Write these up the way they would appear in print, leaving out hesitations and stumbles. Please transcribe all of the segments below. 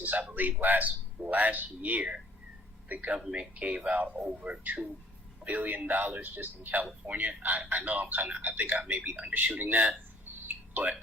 I believe last year, the government gave out over $2 billion just in California. I know I think I may be undershooting that, but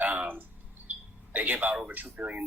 they gave out over $2 billion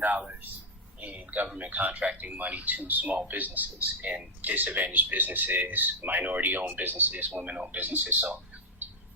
in government contracting money to small businesses and disadvantaged businesses, minority-owned businesses, women-owned businesses. So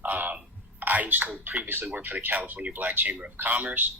I used to previously work for the California Black Chamber of Commerce.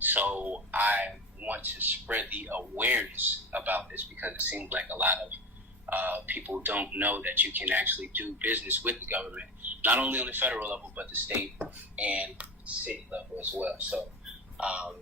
So I want to spread the awareness about this because it seems like a lot of people don't know that you can actually do business with the government, not only on the federal level, but the state and city level as well. So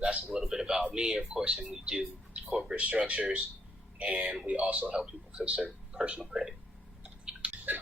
that's a little bit about me, of course, and we do corporate structures, and we also help people fix their personal credit.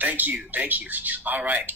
Thank you. All right.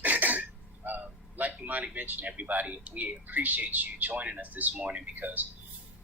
Like Imani mentioned, everybody, we appreciate you joining us this morning because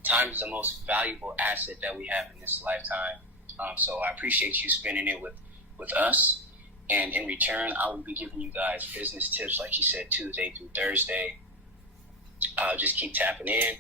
time is the most valuable asset that we have in this lifetime. So I appreciate you spending it with us. And in return, I will be giving you guys business tips, like you said, Tuesday through Thursday. Just keep tapping in,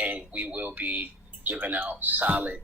and we will be giving out solid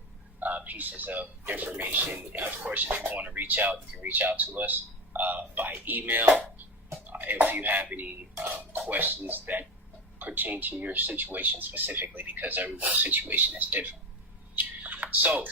pieces of information. And of course, if you want to reach out, you can reach out to us by email. If you have any questions that pertain to your situation specifically, because everyone's situation is different. So,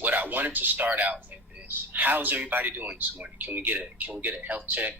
what I wanted to start out with is, how's everybody doing this morning? Can we get a health check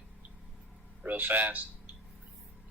real fast?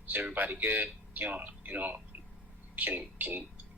Is everybody good?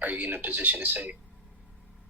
Are you in a position to say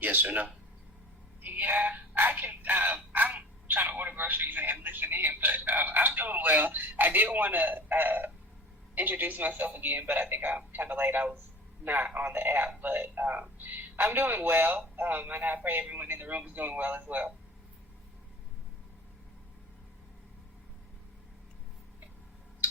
yes or no? Yeah, I can. I'm trying to order groceries and listen to him, but I'm doing well. I did want to introduce myself again, but I think I'm kind of late. I was not on the app, but I'm doing well, and I pray everyone in the room is doing well as well.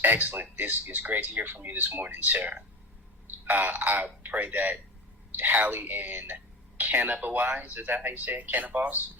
Excellent. This is great to hear from you this morning, Sarah. I pray that Hallie and Cannabis, is that how you say it? Cannabis,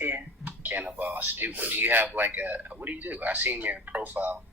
yeah. Cannabis. Do you have what do you do? I seen your profile.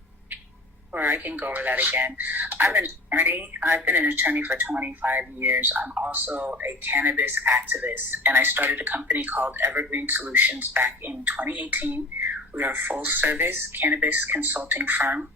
Or I can go over that again. I'm an attorney. I've been an attorney for 25 years. I'm also a cannabis activist, and I started a company called Evergreen Solutions back in 2018. We are a full-service cannabis consulting firm.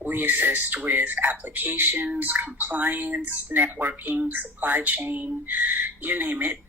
We assist with applications, compliance, networking, supply chain, you name it.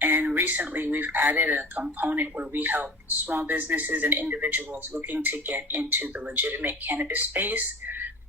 And recently we've added a component where we help small businesses and individuals looking to get into the legitimate cannabis space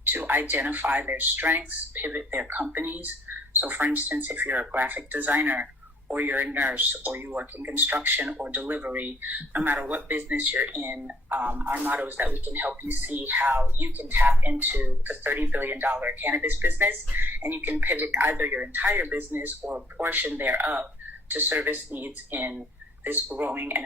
to identify their strengths, pivot their companies. So for instance, if you're a graphic designer or you're a nurse or you work in construction or delivery, no matter what business you're in, our motto is that we can help you see how you can tap into the $30 billion cannabis business, and you can pivot either your entire business or a portion thereof to service needs in this growing and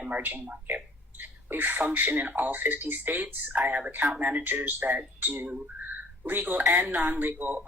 emerging market. We function in all 50 states. I have account managers that do legal and non-legal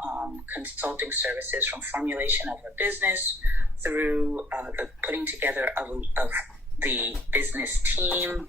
consulting services, from formulation of a business through the putting together of the business team,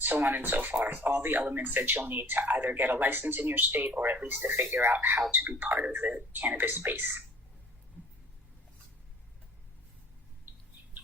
so on and so forth. All the elements that you'll need to either get a license in your state or at least to figure out how to be part of the cannabis space.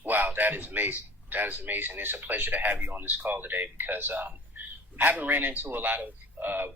Wow, that is amazing. It's a pleasure to have you on this call today because I haven't ran into a lot of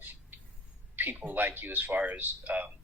people like you as far as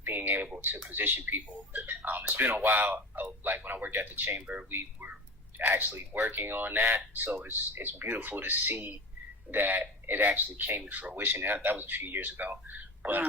being able to position people. It's been a while. Like when I worked at the chamber, we were actually working on that. So it's beautiful to see that it actually came to fruition. That was a few years ago. But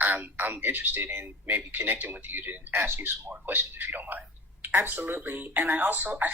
I'm interested in maybe connecting with you to ask you some more questions if you don't mind. Absolutely. And I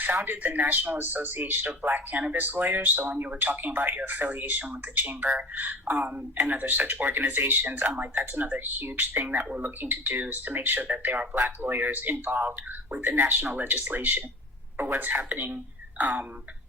founded the National Association of Black Cannabis Lawyers. So when you were talking about your affiliation with the Chamber and other such organizations, I'm like, that's another huge thing that we're looking to do, is to make sure that there are Black lawyers involved with the national legislation for what's happening,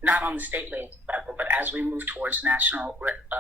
not on the state level, but as we move towards national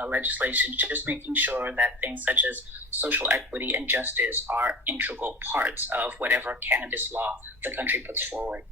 legislation, just making sure that things such as social equity and justice are integral parts of whatever cannabis law the country puts forward.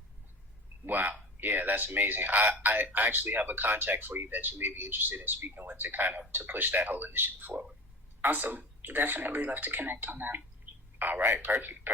Wow. Yeah, that's amazing. I actually have a contact for you that you may be interested in speaking with to push that whole initiative forward. Awesome. Definitely love to connect on that. All right. Perfect.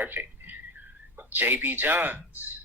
JB Johns.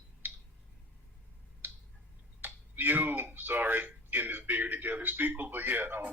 Sorry, getting this beard together, people. But yeah,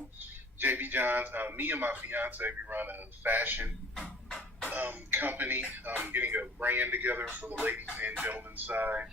JB Johns. Me and my fiance, we run a fashion company. Getting a brand together for the ladies and gentlemen side.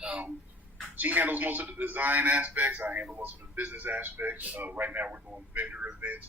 She handles most of the design aspects. I handle most of the business aspects. Right now, we're doing vendor events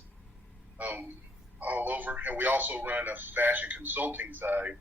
all over, and we also run a fashion consulting side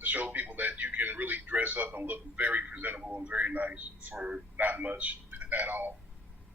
to show people that you can really dress up and look very presentable and very nice for not much at all,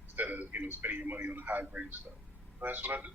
instead of spending your money on high grade stuff. So that's what I do.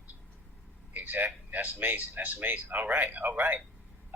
Exactly. That's amazing. All right.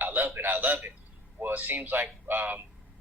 I love it. Well, it seems like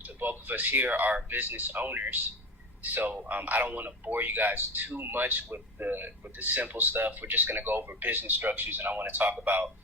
the bulk of us here are business owners, so I don't want to bore you guys too much with the simple stuff. We're just going to go over business structures, and I want to talk about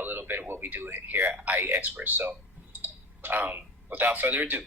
a little bit of what we do here at IE Experts. So without further ado,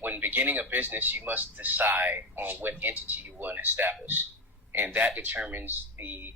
when beginning a business, you must decide on what entity you want to establish, and that determines the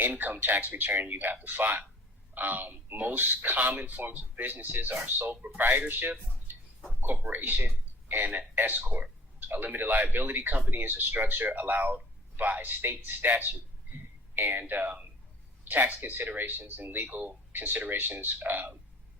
income tax return you have to file. Most common forms of businesses are sole proprietorship, corporation, and an S corp. A limited liability company is a structure allowed by state statute, and tax considerations and legal considerations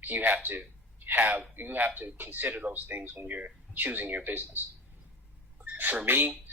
you have to consider those things when you're choosing your business. For me,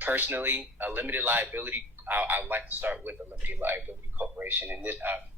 personally, a limited liability, I like to start with a limited liability corporation and this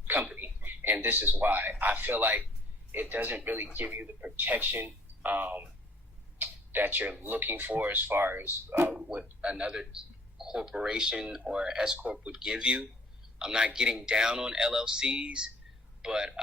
company, and this is why. I feel like it doesn't really give you the protection that you're looking for as far as what another corporation or S corp would give you. I'm not getting down on LLCs, but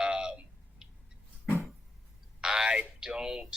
I don't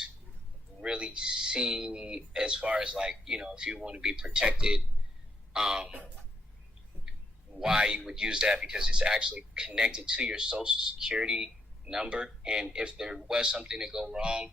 really see, as far as if you want to be protected, why you would use that, because it's actually connected to your social security number, and if there was something to go wrong,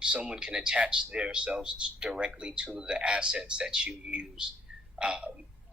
someone can attach themselves directly to the assets that you use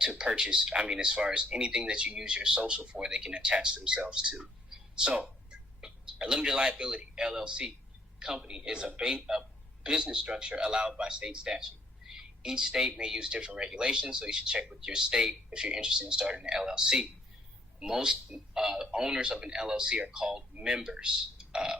to purchase. I mean, as far as anything that you use your social for, they can attach themselves to. So a limited liability LLC company is a business structure allowed by state statute. Each state may use different regulations, so you should check with your state if you're interested in starting an LLC. Most owners of an LLC are called members.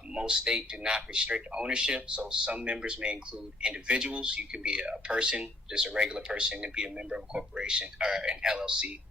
Most states do not restrict ownership, so some members may include individuals. You can be a person, just a regular person, and be a member of a corporation or an LLC.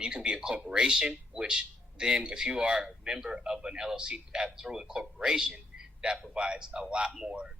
You can be a corporation, which then if you are a member of an LLC through a corporation, that provides a lot more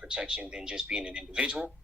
protection than just being an individual.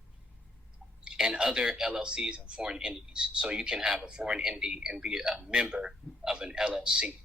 And other LLCs and foreign entities. So you can have a foreign entity and be a member of an LLC.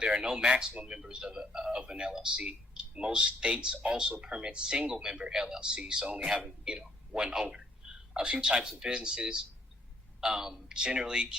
There are no maximum members of an LLC. Most states also permit single member LLC, so only having one owner. A few types of businesses generally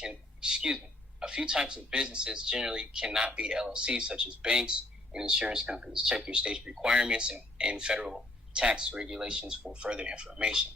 cannot be LLCs, such as banks and insurance companies. Check your state's requirements and federal tax regulations for further information.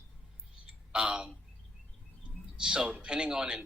So depending on an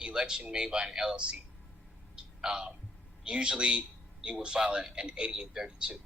election made by an LLC, usually you would file an 8832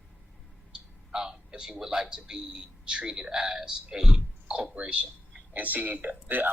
if you would like to be treated as a corporation. And see,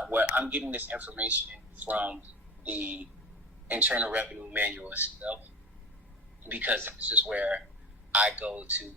what I'm getting this information from the Internal Revenue Manual itself, because this is where I go to,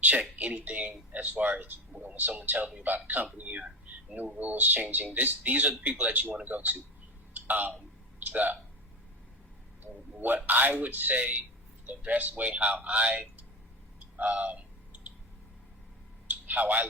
check anything as far as when someone tells me about a company or new rules changing. These are the people that you want to go to. What I would say, the best way how I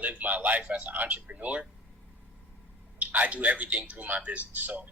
live my life as an entrepreneur, I do everything through my business. So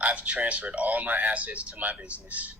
I've transferred all my assets to my business.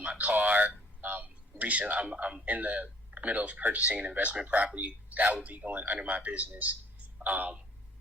My car. Recently, I'm in the middle of purchasing an investment property that would be going under my business.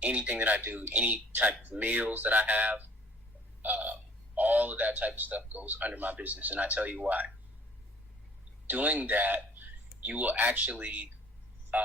Anything that I do, any type of meals that I have, all of that type of stuff goes under my business, and I tell you why. Doing that, you will actually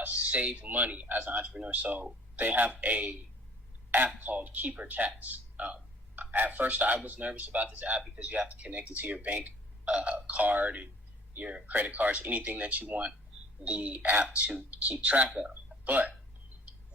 save money as an entrepreneur. So they have a app called Keeper Tax. At first, I was nervous about this app because you have to connect it to your bank card and your credit cards, anything that you want the app to keep track of. But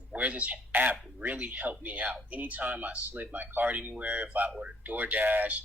where this app really helped me out, anytime I slid my card anywhere, if I ordered DoorDash,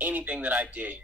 anything that I did,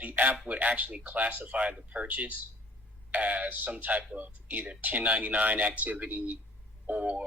the app would actually classify the purchase as some type of either 1099 activity or,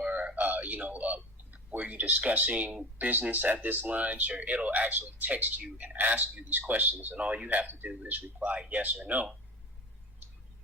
were you discussing business at this lunch, or it'll actually text you and ask you these questions, and all you have to do is reply yes or no,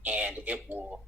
and it will,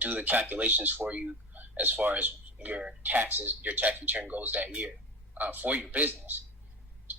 do the calculations for you as far as your taxes, your tax return goes that year for your business.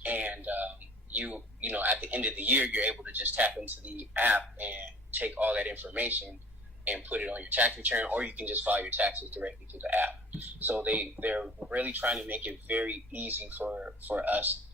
And at the end of the year, you're able to just tap into the app and take all that information and put it on your tax return, or you can just file your taxes directly through the app. So they're really trying to make it very easy for us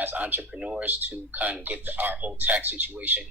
as entrepreneurs to kind of get our whole tax situation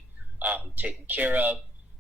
taken care of.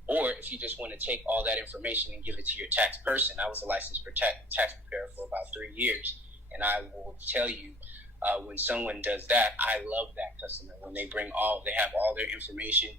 Or if you just want to take all that information and give it to your tax person. I was a licensed tax preparer for about 3 years, and I will tell you, when someone does that, I love that customer. When they have all their information,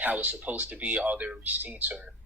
how it's supposed to be, all their receipts, or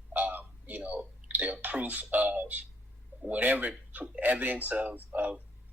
their proof of whatever evidence of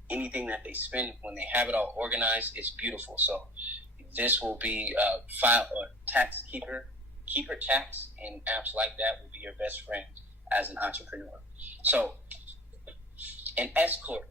anything that they spend. When they have it all organized, it's beautiful. So this will be file or tax keeper tax, and apps like that will be your best friend as an entrepreneur. So an S corp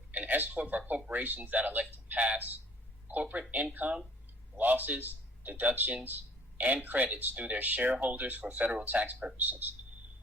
are corporations that elect to pass corporate income, losses, deductions, and credits through their shareholders for federal tax purposes.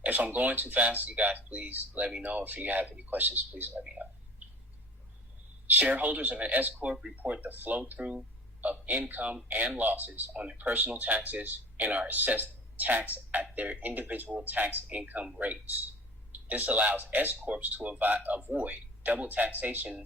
If I'm going too fast, you guys, please let me know. If you have any questions, please let me know. Shareholders of an S corp report the flow-through of income and losses on their personal taxes and are assessed tax at their individual tax income rates. This allows S corps to avoid double taxation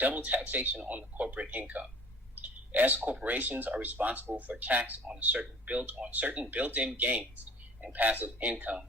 on the corporate income. S corporations are responsible for tax on certain built-in gains and passive income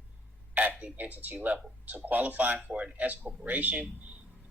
at the entity level. To qualify for an S corporation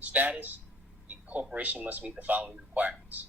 status, the corporation must meet the following requirements: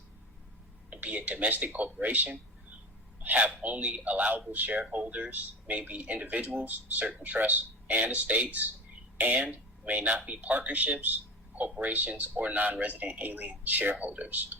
be a domestic corporation, have only allowable shareholders, may be individuals, certain trusts and estates, and may not be partnerships, corporations, or non-resident alien shareholders.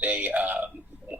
They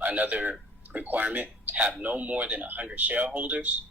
another requirement: have no more than 100 shareholders,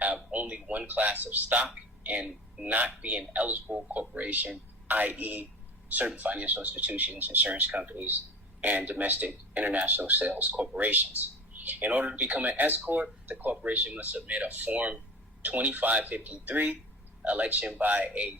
have only one class of stock, and not be an eligible corporation, i.e. certain financial institutions, insurance companies, and domestic international sales corporations. In order to become an S corp, the corporation must submit a Form 2553, election by a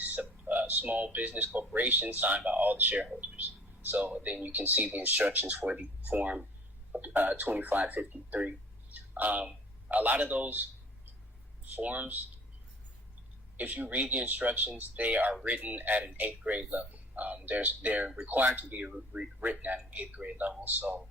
small business corporation, signed by all the shareholders. So then you can see the instructions for the Form 2553. A lot of those forms, if you read the instructions, they are written at an 8th grade level. They're required to be written at an 8th grade level. So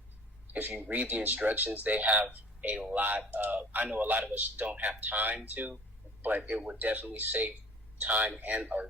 if you read the instructions, they have a lot of, I know a lot of us don't have time to, but it would definitely save time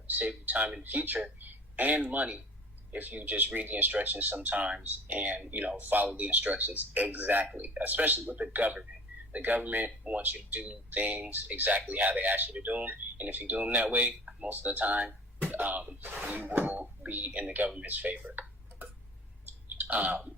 save you time in the future and money if you just read the instructions sometimes and, follow the instructions exactly, especially with the government. The government wants you to do things exactly how they ask you to do them. And if you do them that way, most of the time, you will be in the government's favor.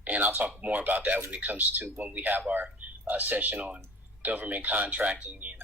And I'll talk more about that when we have our session on government contracting and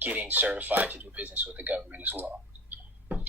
getting certified to do business with the government as well.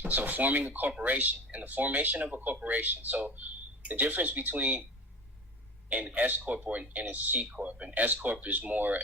So forming a corporation and the formation of a corporation. So the difference between an S corp and a C corp. An S corp is more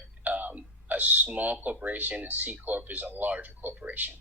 a small corporation. A C corp is a larger corporation.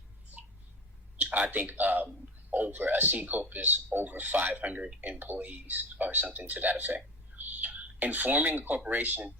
I think over a C corp is over 500 employees or something to that effect. In forming a corporation,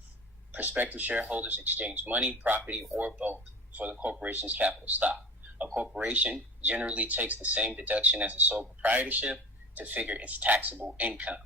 prospective shareholders exchange money, property, or both for the corporation's capital stock. A corporation generally takes the same deduction as a sole proprietorship to figure its taxable income.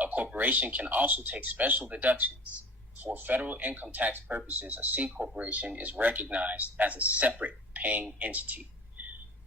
A corporation can also take special deductions. For federal income tax purposes, a C corporation is recognized as a separate paying entity.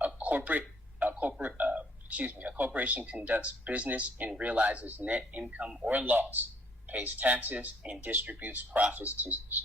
A corporation conducts business and realizes net income or loss, pays taxes, and distributes profits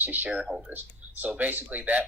to shareholders. So basically, that